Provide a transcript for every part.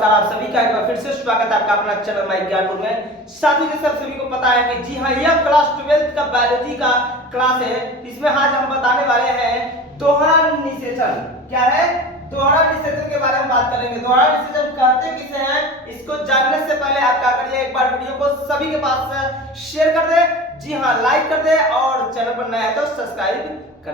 नमस्कार, आप सभी का एक बार फिर से स्वागत है आपका अपना चैनल माई ज्ञानपुर में। साथ ही सब सभी को पता है कि जी हाँ, यह क्लास 12 का बायोलॉजी का क्लास है। इसमें आज हम बताने वाले हैं दोहरा निषेचन। क्या है? दोहरा निषेचन के बारे में बात करेंगे। दोहरा निषेचन कहते किसे हैं, इसको जानने से पहले आप क्या करिए, एक बार वीडियो को सभी के पास शेयर कर दे, जी हाँ लाइक कर दे, और चैनल पर नया है तो सब्सक्राइब कर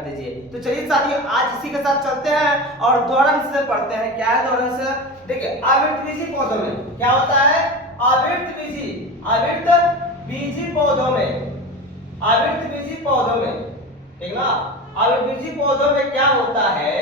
दीजिए। तो चलिए साथियों, आज इसी के साथ चलते हैं और दोहरा निषेचन पढ़ते हैं। क्या है दोहरा निषेचन? देखिए, आवृतबीजी पौधों में क्या होता है? आवृतबीजी पौधों में, आवृतबीजी पौधों में, ठीक ना? आवृतबीजी पौधों में क्या होता है?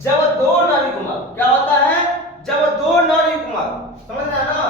जब दो नर युग्मक, क्या होता है? जब दो नर युग्मक, समझ रहे हैं ना?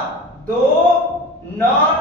दो नर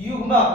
युग्मक,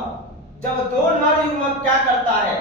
जब दो नर युग्मक क्या करता है?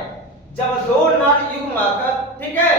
जब दो नर युग्मक, ठीक है,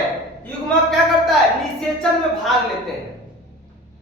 युग्मक क्या करता है? निषेचन में भाग लेते हैं।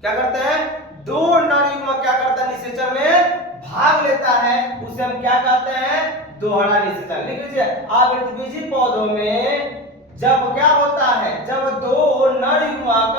क्या करते हैं? दो नर युग्मक क्या करता है? निषेचन में भाग लेता है, उसे हम क्या कहते हैं? दोहरा निषेचन। लिख लीजिए, आवृतबीजी पौधों में जब क्या होता है? जब दो नर युग्मक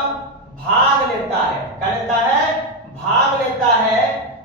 भाग लेता है, क्या लेता है? भाग लेता है,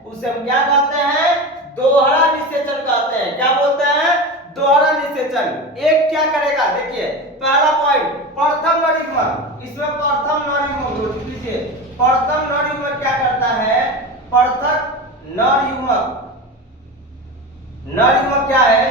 उसे हम क्या कहते हैं? दोहरा निषेचन कहते हैं। क्या बोलते हैं? दोहरा निषेचन। एक क्या करेगा? देखिए, पहला पॉइंट, प्रथम नर युग्मक, इसमें प्रथम नर युग्मक लिख लीजिए। प्रथम नर युग्मक क्या करता है? प्रथम नर युग्मक, नर युग्मक क्या है?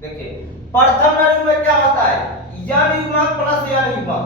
देखिए, प्रथम नर युग्मक क्या होता है? यन युग्मक प्लस यन युग्मक,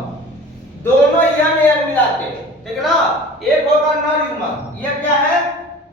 दोनों यन मिला के, ठीक है ना? एक होगा नर युग्मक, यह क्या है?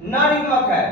नर युग्मक है,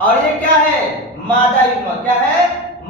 और ये क्या है? मादा युग्मक। क्या है?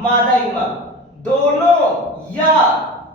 मादा युग्मक। दोनों या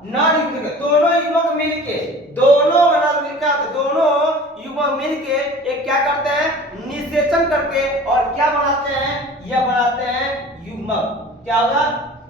नर युग्मक, दोनों युग्मक मिलके, दोनों मिलकर, दोनों युग्मक मिलके एक क्या करते हैं? निषेचन करके, और क्या बनाते हैं? यह बनाते हैं युग्मक। क्या होगा?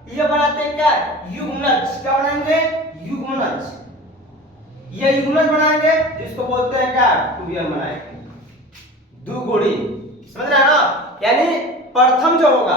यह बनाते हैं क्या? युग्मनज। क्या बनाएंगे? युग्मनज। यह युग्मनज बनाएंगे, जिसको बोलते हैं क्या? टूयन बनाएंगे, द्विगुणी। समझ रहे हैं ना? यानी प्रथम जो होगा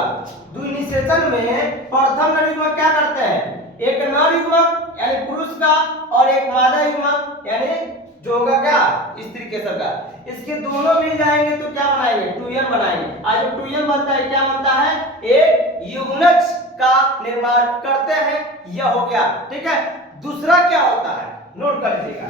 द्विनिषेचन में, प्रथम नर युग्मक क्या करते हैं? एक नर युग्मक यानी पुरुष का, और एक मादा युग्मक यानी जो होगा क्या? स्त्री केसर का। इसके दोनों मिल जाएंगे तो क्या बनाएंगे? टूयन बनाएंगे। आज जब टूयन बनता है, क्या बनता है? एक युग्मनज का निर्माण करते हैं। यह हो गया, ठीक है। दूसरा क्या होता है? नोट कर लीजिएगा।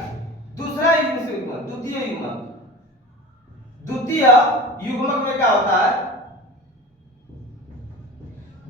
दूसरा युग्मक, द्वितीय युग्मक, द्वितीय युग्मक में क्या होता है?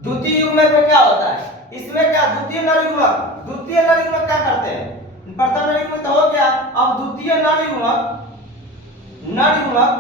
द्वितीय युग्मक में क्या होता है? इसमें क्या? द्वितीय नर युग्मक, द्वितीय नर युग्मक क्या करते हैं? प्रथम नर युग्मक तो हो गया, अब द्वितीय नर युग्मक, नर युग्मक,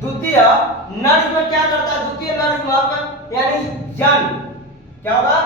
द्वितीय नर युग्मक क्या करता है? द्वितीय नर युग्मक यानी यन, क्या होगा?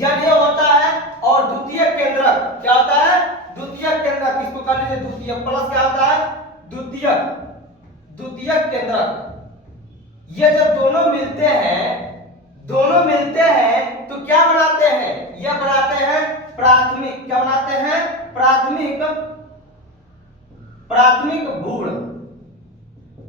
यन ये होता है, और द्वितीय केंद्रक क्या होता है? द्वितीय केंद्रक, इसको कर लीजिए द्वितीय प्लस क्या होता है? द्वितीय, द्वितीय केंद्रक। ये जब दोनों मिलते हैं, दोनों मिलते हैं तो क्या बनाते हैं? यह बनाते हैं प्राथमिक। क्या बनाते हैं? प्राथमिक, प्राथमिक भ्रूण,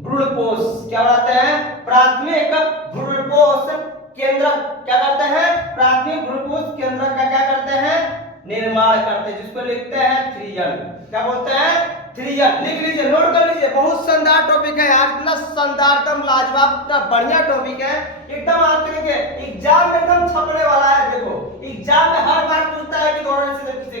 भ्रूणपोष। क्या बनाते हैं? प्राथमिक भ्रूणपोष केंद्रक। क्या करते हैं? प्राथमिक भ्रूणपोष केंद्रक का क्या करते हैं? निर्माण करते हैं, जिसको लिखते हैं थ्रियन। क्या बोलते हैं? थ्रियन। लिख लीजिए, नोट कर लीजिए। बहुत शानदार टॉपिक है यार, इतना शानदार, एकदम लाजवाब, इतना बढ़िया टॉपिक है, एकदम आपके लिए एग्जाम में एकदम छपने वाला है। देखो, एग्जाम में हर बार पूछता है कि दोहरा निषेचन किसे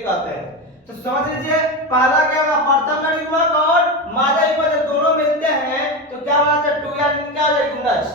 कहते हैं। तो समझ लीजिए, पहला क्या होगा? प्रथम नर युग्मक और मादा युग्मक जब दोनों मिलते हैं तो क्या बनाते हैं? टूयन, क्या हो जाएगा? युग्मनज।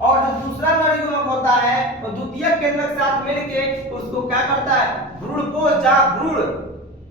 और जो दूसरा नर युग्मक होता है वो द्वितीय केंद्रक के साथ मिलके उसको क्या करता है? भ्रूणपोष, जहां भ्रूण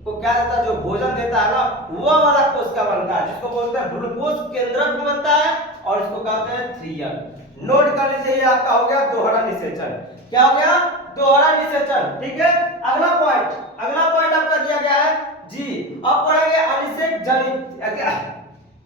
को क्या देता है? जो भोजन देता है ना, वो वाला कोशिका बनता है, जिसको बोलते हैं भ्रूणपोष केंद्रक बनता है, और इसको कहते हैं थ्रियन। नोट कर लीजिए, ये आपका हो गया दोहरा निषेचन। क्या हो गया? दोहरा निषेचन, ठीक है। अगला पॉइंट, अगला पॉइंट आपका दिया गया है जी। अब पढ़ेंगे अनिषेक जनित।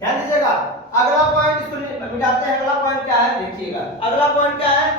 ध्यान दीजिएगा, अगला पॉइंट इसको मिटाते हैं। अगला पॉइंट क्या है? देखिएगा, अगला पॉइंट क्या है?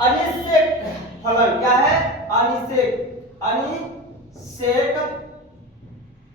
अनिषेक फलन। क्या है? अनिषेक, अनिषेक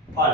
फल।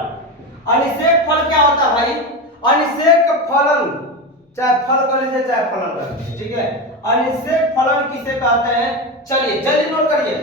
अनिषेक फल क्या होता है भाई? अनिषेक फलन, चाहे फल कर लीजिए चाहे फलन कर लीजिए, ठीक है। अनिषेक फलन किसे कहते हैं? चलिए जल्दी नोट करिए।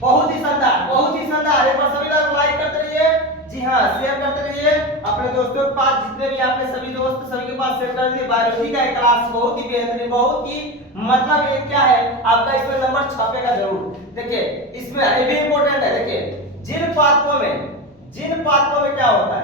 बहुत ही शानदार, बहुत ही शानदार। एक बार सभी लोग लाइक करते रहिए, जी हाँ शेयर करते रहिए, दोस्तों के पास जितने भी आपके सभी दोस्त सभी के पास शेयर कर दिए। बायोलॉजी का क्लास बहुत ही बेहतरीन, बहुत ही मतलब ये क्या है आपका इसमें नंबर छपेगा जरूर। देखिए इसमें ये भी इंपॉर्टेंट है। देखिए जिन पादपों में क्या होता है,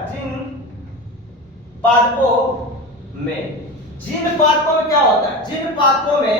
जिन पादपों में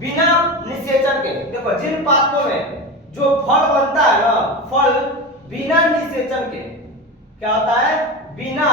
बिना निषेचन के, देखो जिन पादपों में जो फल बनता है ना, फल बिना निषेचन के क्या होता है, बिना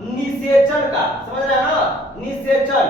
निषेचन का, समझ रहे हैं ना, निषेचन,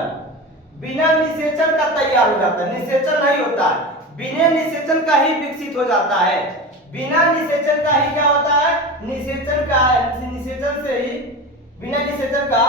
बिना निषेचन का तैयार हो जाता है, निषेचन नहीं होता है, बिना निषेचन का ही विकसित हो जाता है। बिना निषेचन का ही क्या होता है, निषेचन से ही बिना निषेचन का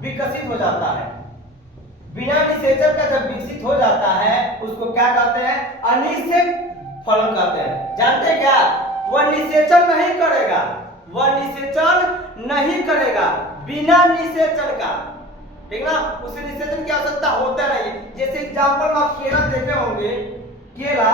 विकसित हो जाता है। बिना निषेचन का जब विकसित हो जाता है उसको क्या कहते हैं, अनिषेक फलन कहते हैं। जानते हैं क्या, वह निषेचन नहीं करेगा बिना निषेचन का, ठीक ना, उसे निषेचन की आवश्यकता होता नहीं। जैसे एग्जांपल में आप केला देखे होंगे, केला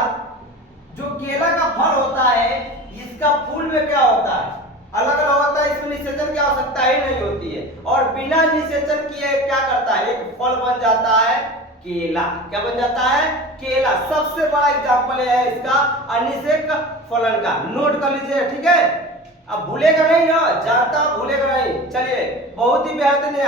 जो केला का फल होता है इसका फूल में क्या होता है, अलग अलग होता है, इसमें निषेचन की आवश्यकता ही नहीं होती है, और बिना निषेचन किए क्या करता है, एक फल बन जाता है केला। क्या बन जाता है, केला। सबसे बड़ा एग्जांपल है इसका अनिषेक फलन का, नोट कर लीजिए, ठीक है। अब भूलेगा नहीं ना, जानता भूलेगा नहीं। चलिए बहुत ही बेहतरीन है।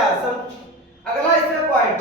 अगला इसमें पॉइंट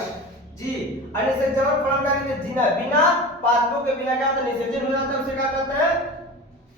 जी, अनिषेक जब फलन का जीना बिना पादपों के बिना क्या होता है, निषेचन हो जाता है, उसे क्या कहते हैं,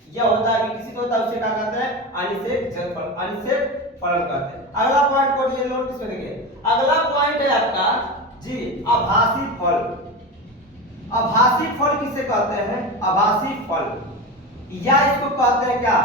यह होता है विकसित होता है, उसे क्या कहते हैं, अनिषेक फलन कहते हैं। अगला पॉइंट को ये नोटिस में देखिए। अगला पॉइंट है आपका जी आभासी फल। आभासी फल किसे कहते हैं, आभासी फल, या इसको कहते हैं क्या,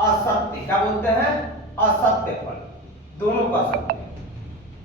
असत्य। क्या बोलते हैं, असत्य फल, दोनों कह सकते हैं,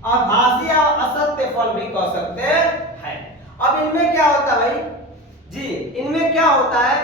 आभासी या असत्य फल भी कह सकते हैं। अब इनमें क्या होता है भाई जी, इनमें क्या होता है,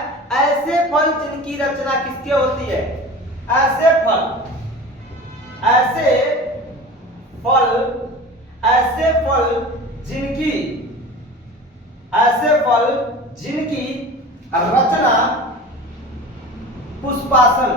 ऐसे फल जिनकी रचना किसके होती है, ऐसे फल जिनकी रचना पुष्पासन,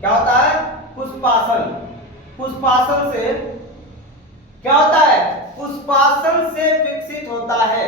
क्या होता है, पुष्पासन से क्या होता है, पुष्पासन से विकसित होता है,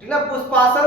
ठीक ना, पुष्पासन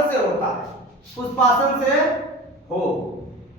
से हो,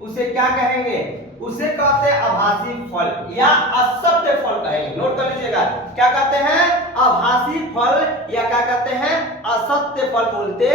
उसे क्या कहेंगे, उसे कहते हैं आभासी फल या असत्य फल कहेंगे। नोट कर लीजिएगा, क्या कहते हैं, आभासी फल या क्या कहते हैं, असत्य फल बोलते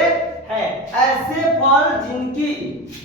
हैं। ऐसे फल जिनकी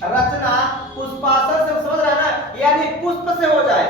रचना पुष्पासन से, समझ रहे हैं ना, यानी पुष्प से हो जाए,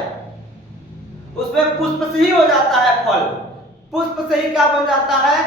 उसमें पुष्प से ही हो जाता है फल, पुष्प से ही क्या बन जाता है,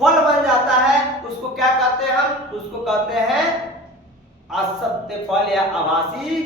फल बन जाता है, उसको क्या कहते हैं, हम उसको कहते हैं असत्य फल या आभासी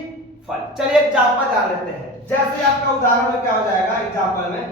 फल। चलिए एग्जांपल जान लेते हैं। जैसे आपका उदाहरण में क्या हो जाएगा, एग्जांपल में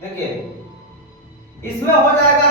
देखिए इसमें हो जाएगा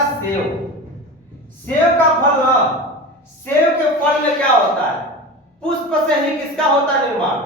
सेव का फल ना, सेव के फल में क्या होता है, पुष्प से ही किसका होता है निर्माण,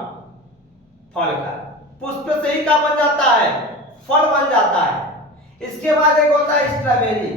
फल का, पुष्प से ही क्या बन जाता है, फल बन जाता है। इसके बाद एक होता है स्ट्रॉबेरी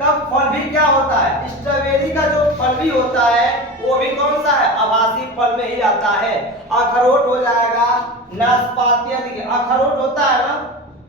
का फल भी क्या होता है, स्ट्रॉबेरी का जो फल भी होता है वो भी कौन सा है, आभासी फल में ही आता है। अखरोट हो जाएगा, नाशपाती, देखिए अखरोट होता है ना,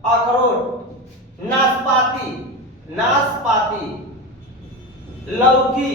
अखरोट, नाशपाती, लौकी,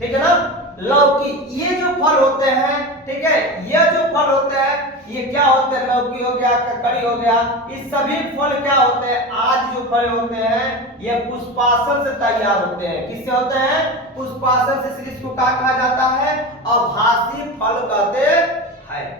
ठीक है ना, लौकी, ये जो फल होते हैं, ठीक है, ये जो फल होते हैं ये क्या होते हैं, लौकी हो गया, ककड़ी हो गया, ये सभी फल क्या होते हैं, आज जो फल होते हैं ये पुष्पासन से तैयार होते हैं। किससे होते हैं, पुष्पासन से। इसको क्या कहा जाता है, आभासी फल कहते हैं।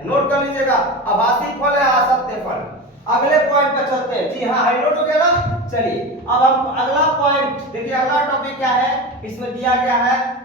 नोट कर लीजिएगा, आभासी फल है असत्य फल। अगले पॉइंट पर चलते हैं जी, हाँ हाई नोट हो गया ना। चलिए अब हम अगला पॉइंट देखिए, अगला टॉपिक क्या है, इसमें दिया गया है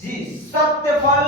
जी सत्य फल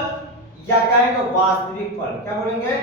या कहेंगे वास्तविक फल। क्या बोलेंगे,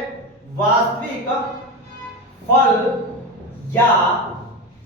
वास्तविक फल या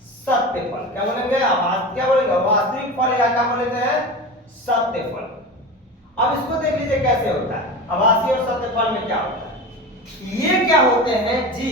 सत्य फल। क्या बोलेंगे, क्या बोलेंगे, वास्तविक फल या क्या बोलते हैं, सत्य फल। अब इसको देख लीजिए कैसे होता है, आभासी और सत्य फल में क्या होता है। ये क्या होते हैं जी,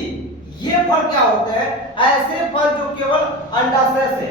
ये फल क्या होते हैं, ऐसे फल जो केवल अंडाशय से,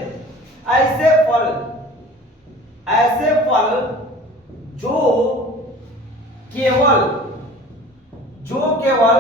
ऐसे फल जो जो केवल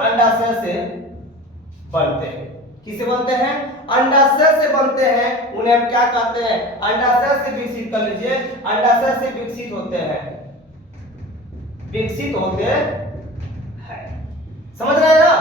अंडाशय से बनते हैं। किससे बनते हैं? अंडाशय से बनते हैं। उन्हें हम क्या कहते हैं? अंडाशय से विकसित कर लीजिए, अंडाशय से विकसित होते हैं, विकसित होते हैं। समझ रहे हैं ना?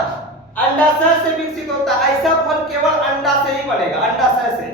अंडाशय से विकसित होता है। ऐसा फल केवल अंडा से ही बनेगा, अंडाशय से।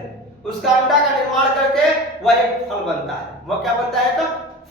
उसका अंडा का निर्माण करके वह एक फल बनता है। वह क्या बनता है? एक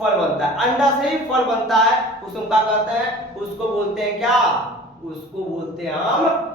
फल बनता है। अंडा से ही फल बनता है। उसको क्या कहते हैं? उसको बोलते हैं क्या? उसको बोलते हैं हम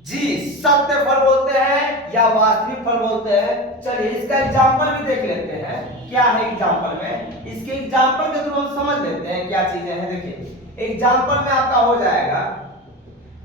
जी सत्य फल बोलते हैं या वास्तविक फल बोलते हैं। चलिए इसका एग्जांपल भी देख लेते हैं। क्या है एग्जांपल में? इसके एग्जांपल के थ्रू हम समझ लेते हैं क्या चीजें हैं। देखिए एग्जांपल में आपका हो जाएगा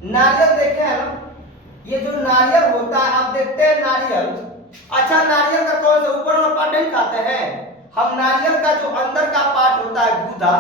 नारियल। देखे हैं ना, ये जो नारियल होता है, आप देखते हैं नारियल। अच्छा, नारियल का कौन सा ऊपर वाला पार्ट नहीं खाते हैं हम? नारियल का जो अंदर का पार्ट होता है गूदा,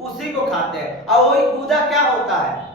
उसी को खाते हैं। और वही गूदा क्या होता है?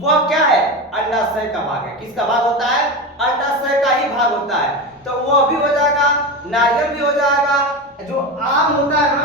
वह क्या है? अंडाशय का भाग है। किसका भाग होता है? अंडाशय का ही भाग होता है। तो वह भी हो जाएगा, नारियल भी हो जाएगा। जो आम होता है ना,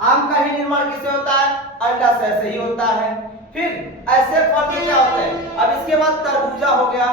आम का ही निर्माण किससे होता है? अंडाशय से ही होता है। फिर ऐसे फल के क्या होते हैं? अब इसके बाद तरबूजा हो गया।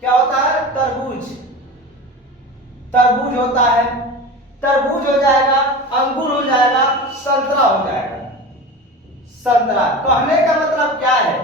क्या होता है? तरबूज, तरबूज होता है, तरबूज हो जाएगा, अंगूर हो जाएगा, संतरा हो जाएगा। संतरा कहने का मतलब क्या है?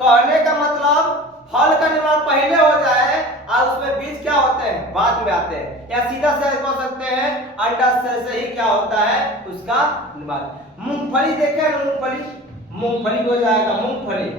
कहने का मतलब फल का निर्माण पहले हो जाए और उसमें बीज क्या होते हैं? बाद में आते हैं। या सीधा से कह सकते हैं अंडाशय से ही क्या होता है? उसका निर्माण। मूंगफली देखे ना, मूंगफली, मूंगफली हो जाएगा, मूंगफली।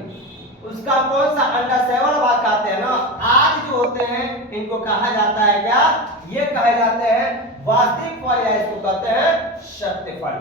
उसका कौन सा? अंडाशय वाला भाग खाते हैं ना। आज जो होते हैं इनको कहा जाता है क्या? ये कहे जाते हैं वास्तविक फल या इसको कहते हैं सत्य फल।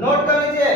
नोट कर लीजिए,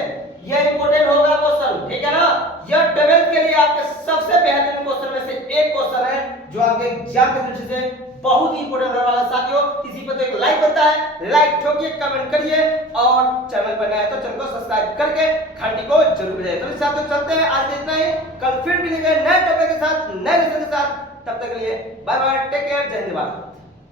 ये इंपोर्टेंट होगा क्वेश्चन, ठीक है ना? यह 12th के लिए आपके सबसे बेहतरीन क्वेश्चन में से एक क्वेश्चन है जो आपके एग्जाम के दृष्टि से बहुत ही इंपोर्टेंट होने वाला। साथियों किसी पे तो एक लाइक बनता है, लाइक ठोकिए, कमेंट करिए और चैनल पर नया है तो चैनल को सब्सक्राइब करके घंटी को जरूर बजाइए। तो साथियों चलते हैं, आज इतना ही। कल फिर मिलेंगे नए टॉपिक के साथ, नए लेसन के साथ। तब तक के लिए बाय बाय, टेक केयर, जय हिंद भारत।